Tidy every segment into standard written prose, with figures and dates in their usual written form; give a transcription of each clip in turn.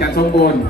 จัดสมบูรณ์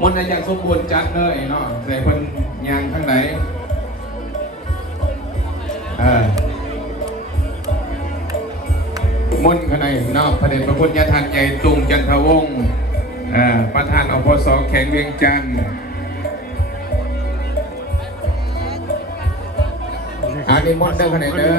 มนต์อย่างสมบูรณ์จัดเลยเนาะแต่คนยางข้างไหนมนต์ข้างในเนาะพระเดชพระคุณยาทันใหญ่ตุงจันทวงศ์ประธานอปส.แข็งเวียงจันทร์อันนี้มนต์เด้อข้างในเด้อ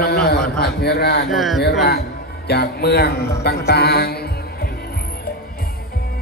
พันเทรานุเทระจากเมืองต่างๆ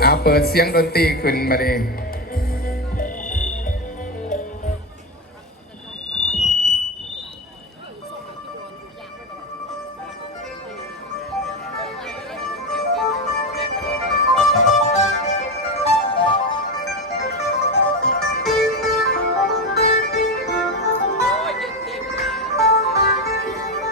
เอาเปิดเสียงดนตรีขึ้นมาดิ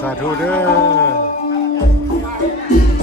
สาธุเด้อ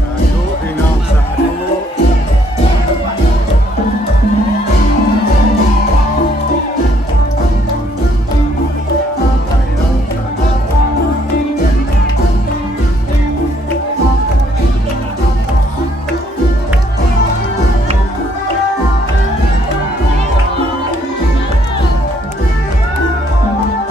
สาธุพี่น้องสาธุ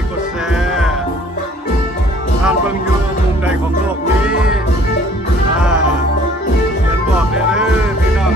ค์กดแชร์ท่านเบิ่งอยู่มุมใดของโลกนี้เขียนบอกเลยเด้อพี่น้อง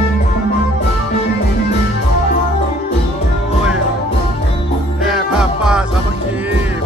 โอ้ยแม่ภาพป่าสามัคคี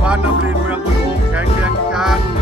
บ้านน้ำรินเมืองบุญโฮมแข็งเรียงจันทร์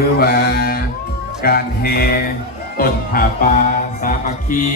คือว่าการแห่ต้นผาป่าสามัคคี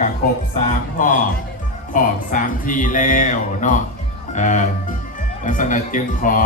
กับครบ3หอบออก3ทีแล้วเนาะลักษณะจึงขอ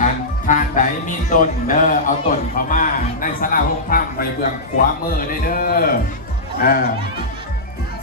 อันทานใดมีต้นเด้อเอาต้นเขามาในศาลาห้องถ้ำไปเบื้องขวามือได้เด้อ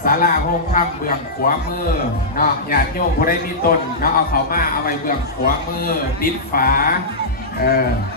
ศาลาห้องถ้ำเบื้องขวามือเนาะญาติโยมผู้ใดมีต้นเนาะเอาเขามาเอาไปเบื้องขวามือติดฝา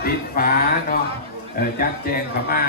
ติดฝาเนาะจัดแจงเขามา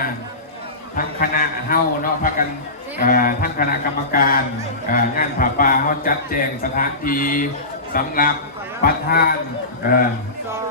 ทั้งคณะเฮาเนาะพากันทั้งคณะกรรมการงานผาป่าเฮาจัดแจงสถานที่สำหรับประธาน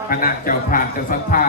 คณะเจ้าภาพเจ้าสัทธา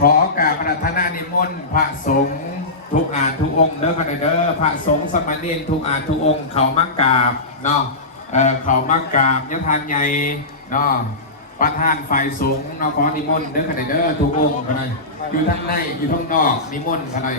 ขอการปรารถนานิมนต์พระสงฆ์ทุกอาทุกองค์เด้อกันเด้อพระสงฆ์สมณเณรทุกอาทุกองค์เขามักกราบเนาะเขามักกราบยะทานใหญ่เนาะประธานฝ่ายสงฆ์เนาะขอนิมนต์เด้อกันเด้อทุกองค์กันเลยอยู่ทั้งในอยู่ทั้งนอกนิมนต์กันเลย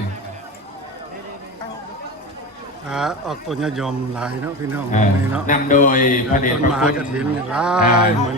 ออกต้นยมหลายเนาะพี่น้องนี่เนาะนำโดยพระเดชพระคุณ กฐินหลายเหมือน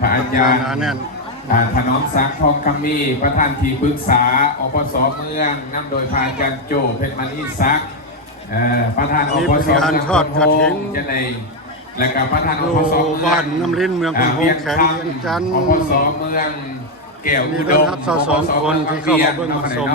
พระอาจารย์ถนอมศักดิ์ทองคำมีประธานที่ปรึกษาอปสเมืองนำโดยพระอาจารย์โจเพชรมณีศักดิ์ประธานอปสเมืองคนโฮงจะในและกับประธานอปสเมืองน้ำลิ้นเมืองคนโฮงแข็งจันทร์อปสเมืองแก้วอุดมอปส คนที่เข้ามาเบื้องผสม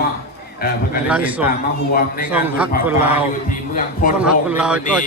เพื่อการเล่นตามมาห่วงในงานบุญผาป่าอยู่ที่เมืองโพนโฮงในวันนี้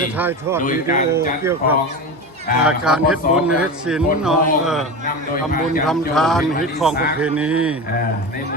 โดยการจัดของการเฮ็ดบุญเฮ็ดศีลเนาะทำบุญทำทานเฮ็ดของประเพณี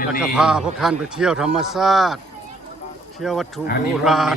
แล้วก็พาพวกท่านไปเที่ยวธรรมชาติเที่ยววัตถุโบราณ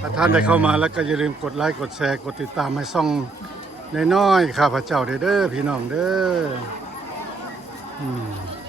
ถ้าท่านได้เข้ามาแล้วก็อย่าลืมกดไลค์กดแชร์กดติดตามให้ช่องน้อยๆข้าพเจ้าเด้อพี่น้องเด้อ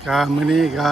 กามื้อนี้ก็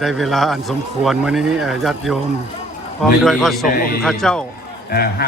ได้เวลาอันสมควรมื้อนี้ญาติโยมพร้อมด้วยพระสงฆ์องค์ข้าเจ้า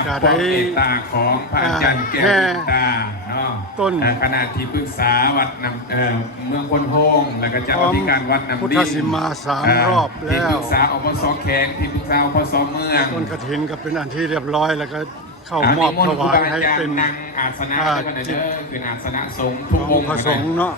ก็ได้ตาของพระอาจารย์แก้วตาเนาะต้นคณะที่ปรึกษาวัดน้ำเมืองคนโฮงแล้วก็เจ้าอธิการวัดน้ำดินพุทธศิมา3 รอบแล้วที่ปรึกษาอปสแข็งที่ปรึกษาอปสเมืองต้นกฐินก็เป็นอันที่เรียบร้อยแล้วก็เข้ามอบถวายให้เป็นนางอาสนะก็ได้เป็นอาสนะสงฆ์ทุกองค์พระสงฆ์เนาะ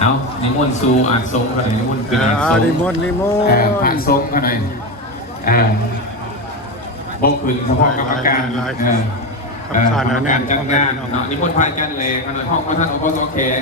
เอานิมนต์สู่อาสงฆ์กันหน่อยนิมนต์คืออาสงฆ์นิมนต์พระสงฆ์กันหน่อยบกขึ้นเฉพาะกรรมการกรรมการจัดงานเนาะนิมนต์พระอาจารย์เลยกันหน่อยห้องพระท่านอปสแขก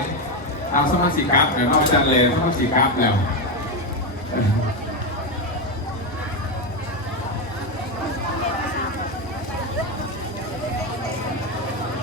เอาสมาชิกครับเดี๋ยวพระอาจารย์เลยสมาชิกครับแล้ว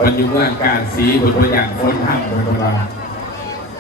เป็นอยู่เมืองการสีบทตัวอย่างคนทำเป็นตัว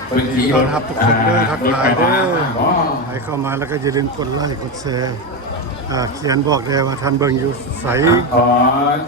เป็นที่ต้อนรับทุกคนด้วยทักทายด้วยให้เข้ามาแล้วก็อย่าลืมกดไลค์กดแชร์เขียนบอกเลยว่าท่านเบิ่งอยู่ใส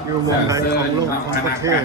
อยู่วงใดของโลกของประเทศ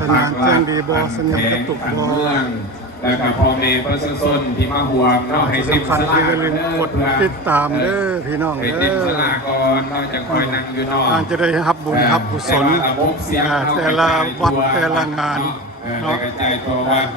สนามแจ้งดีบอสนามกระตุกบอแล้วก็พ่อแม่ประชาชนที่มาห่วงเนาะให้สำคัญที่อย่าลืมกดติดตามเด้อพี่น้องเด้อสลาก่อนเราจะคอยนั่งอยู่นอกการจะได้รับบุญรับกุศลแต่ละวัดแต่ละงานเนาะใจตัววัด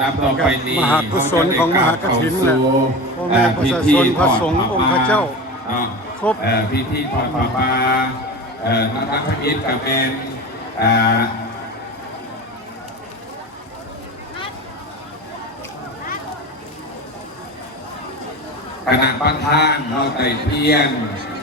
นับต่อไปนี้มหากุศลของมหากฐินแหละพ่อแม่ประชาชนพระสงฆ์องค์พระเจ้าครบพิธีทอดผ้าป่านักพระอิศกับเป็นขณะประทานเราไต่เพียน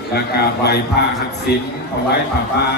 แล้วก็ไหวผ้าหักศิลป์ถวายผ้าป่า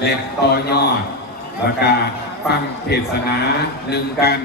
และต่อยอดแล้วก็ฟังเทศนาหนึ่งกัน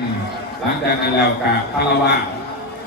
หลังจากนั้นแล้วก็พระวะ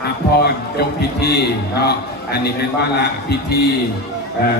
อาพรจบพิธีเนาะอันนี้เป็นวาระพิธี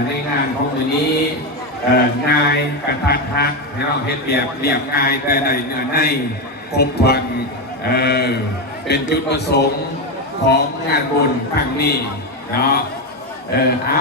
ในงานของมือนี้ง่ายกระทัดรัดให้เราเฮ็ดเรียบง่ายแต่ได้เนื้อในครบถ้วนเป็นจุดประสงค์ของงานบุญครั้งนี้เนาะเอา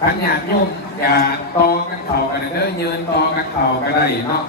ท่านญาติโยมอย่าต่อกันเข่ากันเด้อยืนต่อกันเข่ากันได้เนาะ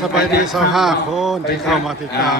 สบายดี25 คนที่เข้ามาติดตาม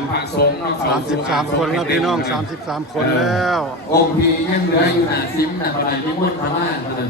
33 คนแล้วพี่น้อง33 คนแล้วองค์ที่ยังเหลืออยู่หน้าซิมนะตอนนี้มุ่นพม่าเลย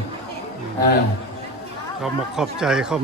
ขอบใจขอบ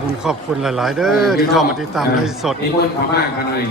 บุญขอบคุณหลายๆเด้อที่เข้ามาติดตามไลฟ์สดมุ่นพม่ากันเลย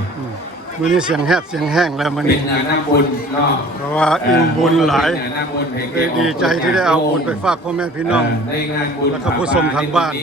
มื้อนี้เสียงแหบเสียงแห้งแล้วมื้อ เป็ นี้ นหน้าบุญเนาะ เพราะว่าอิ่มบุญหลาย เป็นหน้าบุญให้ ได้ดีใจที่ได้เอาบุญไปฝากพ่อแม่พี่น้อง ในงานบุญ แล้วก็ผู้ชมทางบ้าน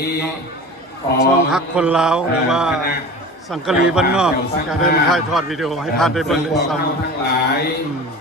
ช่องฮักคนลาวหรือว่าสังกะรีบ้านนอกจะได้มาถ่ายทอดวิดีโอให้ท่านได้เบิ่งได้ซ้ ทั้งหลาย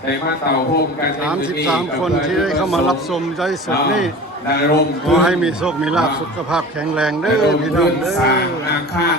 ในมาเต่าโฮมกัน 33 คนที่ได้เข้ามารับชมใจสุดนี่ ระดม ขอให้มีโชคมีลาภสุขภาพแข็งแรงเด้อพี่น้องเด้ สร้าง อ อาคาร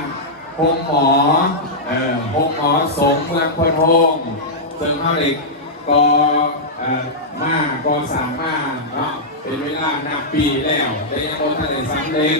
โฮมหมอโฮมหมอสงฆ์เมืองพนโฮงซึ่งเขาเด็กก็มาก็สามารถเนาะเป็นเวลานับปีแล้วได้ยังคนทะเลสำเร็จ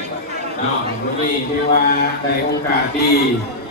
เนาะวันนี้ที่ว่าได้โอกาสดี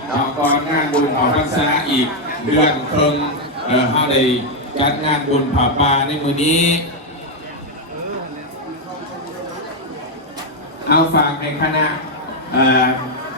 เนาะก่อนงานบุญออกพรรษาอีกเดือนครึ่งเขาได้จัดงานบุญผ่าป่าในมือนี้ เอาฝากในคณะ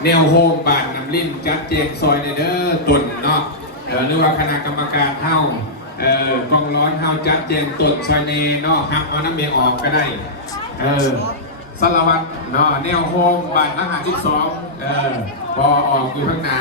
แนวโฮมบ้านน้ำลิ้นจัดแจงซอยในเด้อตุ่นเนาะหรือว่าคณะกรรมการเฮ้ากองร้อนเฮ้าจัดแจงตุ่นซอยในเนาะครับเอาน้ำเมียออกก็ได้สารวัตรเนาะแนวโฮมบ้านอาหาร12พอออกอยู่ข้างหน้า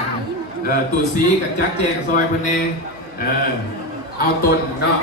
ตุ่นสีกับจัดแจงซอยเพิ่นเองเอาตุ่นเนาะ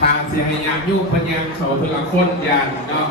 ทางเสียหายามยุ่งพยางเขาพละคนยานเนาะ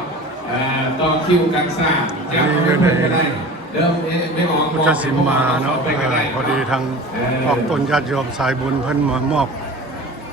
ต่อคิวกันสร้างจะไม่ไปก็ได้เดิมไม่ออก พุทธสิมมาเนาะพอดีทางออกต้นญาติโยมสายบุญเพิ่นมามอบ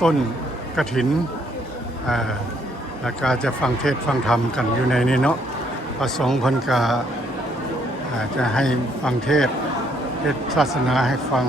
ต้นกฐินแล้วก็จะฟังเทศน์ฟังธรรมกันอยู่ในนี้เนาะประสงค์เพิ่นก็จะให้ฟังเทศศาสนาให้ฟัง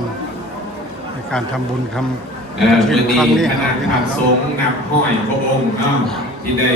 ในการทำบุญทำกฐินครั้งนี้ คณะพระสงฆ์นำห้อยพระองค์เนาะที่ได้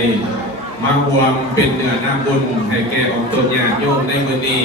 มารวมเป็นเนื้อนาบุญให้แก่องค์ตนญาติโยมในมือนี้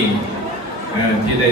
ที่ได้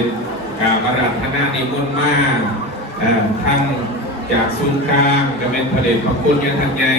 กราบอาราธนานิมนต์มาท่านจากศูนย์กลางก็เป็นพระเดชพระคุณยะทันใหญ่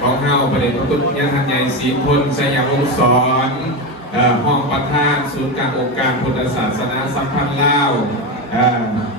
ของเฮาพระเดชพระคุณยะทันใหญ่ศรีพลสยามวงศ์สอนห้องประธานศูนย์กลางองค์การพุทธศาสนาสัมพันธ์ลาว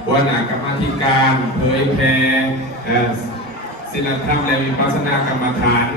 หัวหน้ากรรมาธิการเผยแผ่ศีลธรรมและวิปัสสนากรรมฐาน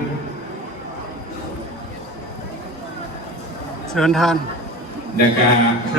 เชิญท่าน แล้วก็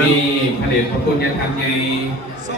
มีพระเดชพระคุณยะทันใหญ่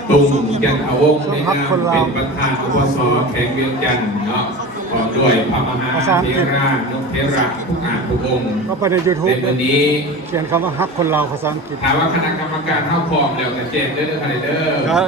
ตุงยันอวงศ์ในนามเป็นประธานอุปสแข่งเวียงจันทร์เนาะพร้อมด้วยพระมหาเถระนุเถระทุกอาจทุกองค์ก็ไปใน YouTube ในวันนี้เขียนคำว่าฮักคนลาวภาษาอังกฤษถามว่าคณะกรรมการเข้าพร้อมแล้วแต่เจนเด้อคณะเด้อ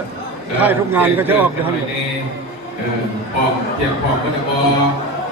ใช่ทุกงานก็จะออกอย่าง นี้พร้อมเตรียมพร้อมก็จะบ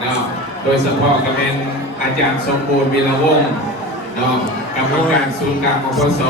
เนาะโดยเฉพาะก็เป็นอาจารย์สมบูรณ์วีระวงศ์เนาะกรรมการศูนย์กลางปปส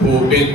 ผู้เป็น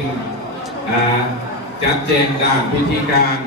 จัดแจงด้านพิธีการ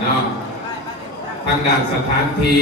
เนาะทางด้านสถานที่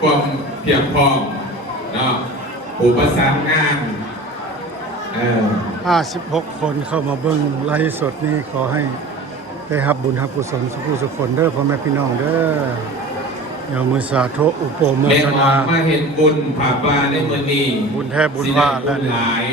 ความเพียงพร้อมเนาะผู้ประสานงาน56 คนเข้ามาเบิ่งไลฟ์สดนี้ขอให้ได้รับบุญรับกุศลสุขสุขคนเด้อพ่อแม่พี่น้องเด้ออย่ามือสาธุอุปโมทนามาเห็นบุญผ่าปลาในมือนี้บุญแท้บุญว่าและหลาย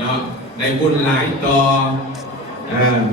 เนาะในบุญหลายต่อ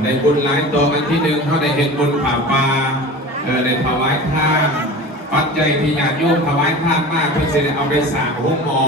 ในบุญหลายต่ออันที่หนึ่งเขาได้เห็นบุญผ่าปลาได้ถวายทานปัจจัยที่ญาติโยมถวายทานมากเพื่อจะเอาไปสร้างห้องหมอ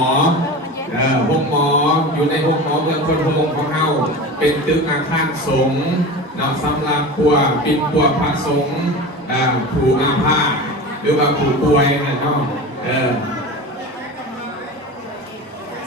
ห้องหมออยู่ในห้องหมอเมืองคนพงของเฮาเป็นตึกอาคารสงฆ์เนาะสำหรับปัวปิดปัวพระสงฆ์ผู้อาพาธหรือว่าผู้ป่วยนะเนาะ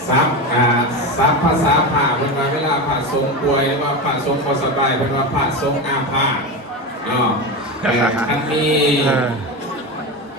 ซับภาษาผ่าเป็นว่าเวลาผ่าทรงป่วยหรือว่าผ่าทรงพอสบายเป็นว่าผ่าทรงอาพาธอันนี้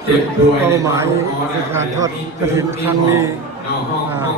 เจ็บป่วยเป้าหมายในการทอดกฐินครั้งนี้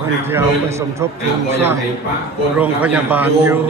เพื่อที่เอาไปสมทบทุนสร้างโรงพยาบาลอยู่เ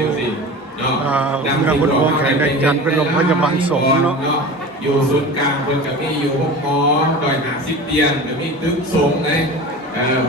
มืองพุทธองค์แข่งในจันทร์เป็นโรงพยาบาลสงฆ์เนาะอยู่ศูนย์กลางคนกับมีอยู่ห้องหมอดอย50 เตียงกับมีตึกสงฆ์เลย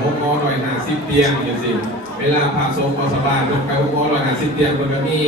ห้องหมอดอย50 เตียงอย่างสิเวลาผ่าทรงพอสบายคนไปห้องหมอดอย50 เตียงคนกับมี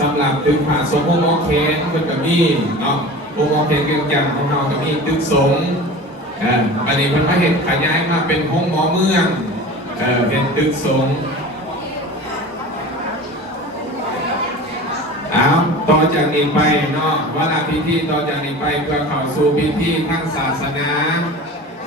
สำหรับตึกผ่าทรงห้องหมอแขนคนกับมีเนาะห้องหมอแขนเกี่ยวกับของเรากับมีตึกสงฆ์อันนี้มันมาเห็นขยายมาเป็นห้องหมอเมืองเป็นตึกสงฆ์ต่อจากนี้ไปเนาะเวลาพิธีต่อจากนี้ไปเพื่อเข้าสู่พิธีทางศาสนา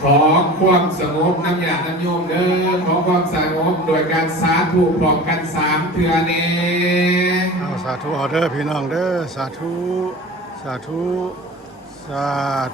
ขอความสงบน้ำยาน้ำโยมเด้อขอความสงบโดยการสาธุพร้อมกัน3 เทื่อเน่ เอาสาธุออเดอร์พี่น้องเด้อสาธุสาธุสา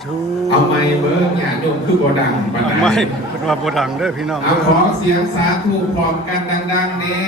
ธุ เอาไม้เบิ้งญาติโยมคือบ่ดังปานใด ไม่เป็นว่าบ่ดังเด้อพี่น้อง เอาขอเสียงสาธุพร้อมกันดังๆเน่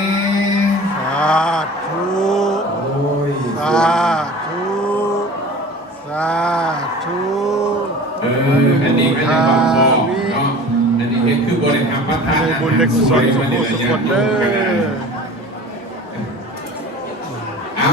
สาธุ โอ้ย สาธุสาธุ อันนี้ก็จะบอกเนาะอันนี้เห็นคือบริกรรมประทาน บุญเด็กสดสมบูรณ์สุขคนเด้อ เอา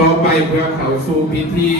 ต่อไปเพื่อเข้าสู่พิธี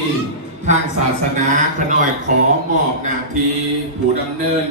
ทางศาสนาขน่อยขอมอบหน้าที่ผู้ดำเนิน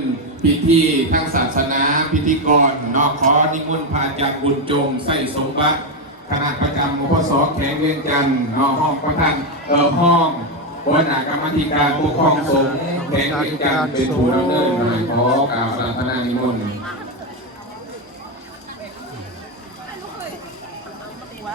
พิธีทางศาสนาพิธีกรนอกขอนิมนต์พระอาจารย์บุญจงใส่สมบัติคณะประจำมพศแข็งเวียงจันทร์ห้องประธานห้องหัวหน้ากรรมธิการปกครองสงฆ์แข็งเวียงจันทร์เป็นผู้ดำเนินขอกล่าวอาราธนานิมนต์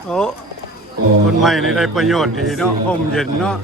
โอ้คนใหม่นี่ได้ประโยชน์ดีเนาะห่มเย็นเนาะ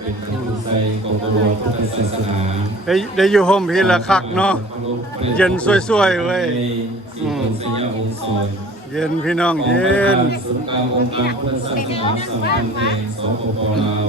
เป็นพระผู้ใส่กบฏพุทธศาสนา ได้อยู่ห่มพี่ละคักเนาะเย็นสวยๆเว้ย สี่คนสยามองค์สอน เย็นพี่น้องเย็น ศูนย์กลางองค์การพุทธศาสนาสามพันแห่งสปปลาว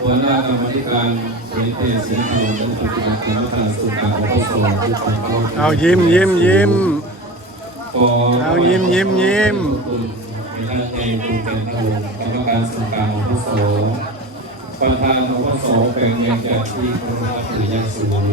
หัวหน้ากรรมธิการเผยแพร่เสียงธรรมและปฏิบัติธรรมทางศูนย์กลางองค์สอนที่เป็นข้อ เอายิ้มยิ้มยิ้ม ขอ เอายิ้มยิ้มยิ้ม ในท่านเองคุณเป็นผู้กรรมการศูนย์กลางองค์สอนประธานองค์สอนแบ่งเงินจากที่พระพุทธถือยังสูง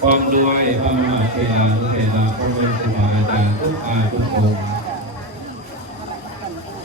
พร้อมด้วยพระมหาเถรานุเถราพระเป็นครูบาอาจารย์ทุกอาทุกองค์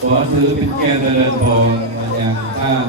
ขอถือเป็นแก่เจริญพรมายังท่าน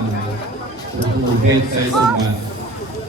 ผู้เทศใจสมบัติ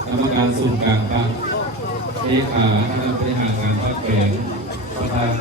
กรรมการศูนย์กลางพรรคเลขาคณะบริหารงานพรรคแขวงประธาน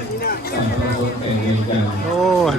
สัมพันธ์คนแข่งเวียงจันทร์ โอ้ย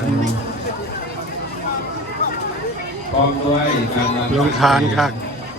พร้อมด้วยการรับ ลงทานค่ะ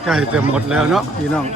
ใกล้จะหมดแล้วเนาะพี่น้อง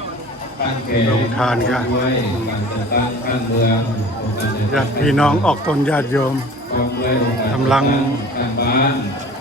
ตั้งแก่ ลงทานค่ะ ด้วยการจัดตั้งการเมือง ญาติพี่น้องออกตนญาติโยม พร้อมด้วย กำลัง การบ้าน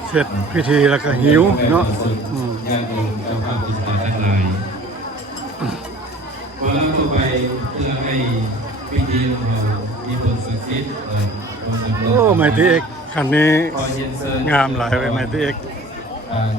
เสร็จพิธีแล้วก็หิวเนาะอืม ญาติโยมเจ้าภาพอิสระทั้งหลายพอแล้วต่อไปเพื่อให้พิธีของเรามีผลศักดิ์สิทธิ์ โอ้ไมตรีเอกคันนี้ ขอเรียนเชิญ งามหลายเลยไมตรีเอก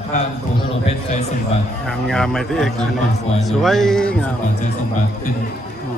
ท่านพลเพชรใจสมบัติ งามไมตรีเอกคันนี้สวยงาม ใจสมบัติขึ้น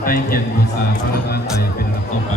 ให้เกียรติบูชาพระรัตนตรัยเป็นลำดับต่อไป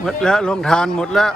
หมดแล้วลงทานหมดแล้ว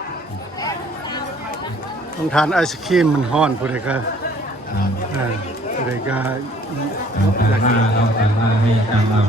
ลงทานไอศครีมมันฮ้อนผู้ใดก็ผู้ใดก็ การหน้าเราการหน้าให้การนำ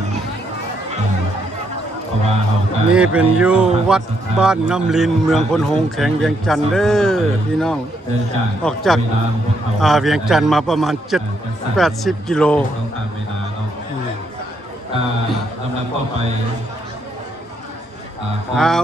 เพราะว่าเราก็ นี่เป็นอยู่วัดบ้านน้ำลินเมืองพลหงส์แข็งเวียงจันทร์เด้อพี่น้อง เดินจาก ออกจากเวียงจันทร์มาประมาณ7-80 กิโล ต้องตามเวลาเนาะลำดับต่อไป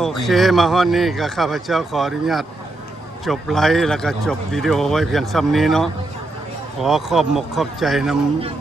โอเคมาฮ้อนนี้ก็ข้าพเจ้าขออนุญาตจบไลฟ์แล้วก็จบวิดีโอไว้เพียงซ้ำนี้เนาะขอขอบมกขอบใจน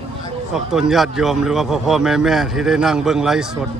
ำขอบตนญาติโยมหรือว่าพ่อแม่ที่ได้นั่งเบื้องไลฟ์สด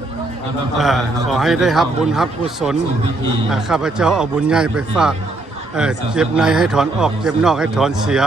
ขอให้ได้รับบุญรับกุศลข้าพเจ้าเอาบุญใหญ่ไปฝากเจ็บในให้ถอนออกเจ็บนอกให้ถอนเสีย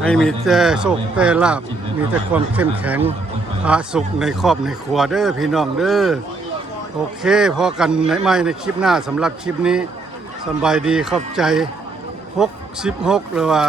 ให้มีแต่โชคแต่ลาภมีแต่ความเข้มแข็งผาสุขในครอบในครัวเด้อพี่น้องเด้อโอเคพอกันในคลิปหน้าสำหรับคลิปนี้สบายดีขอบใจ66หรือว่า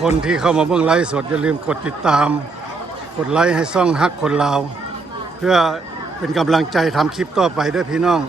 คนที่เข้ามาเบื้องไลฟ์สดอย่าลืมกดติดตามกดไลค์ให้ซ่องฮักคนลาวเพื่อเป็นกำลังใจทำคลิปต่อไปเด้อพี่น้อง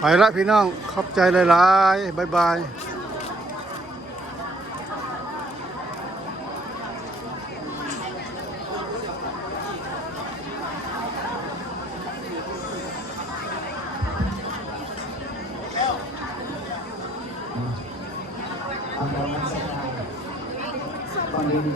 ไปละพี่น้องขอบใจหลายๆบ๊ายบายก่อนอื่น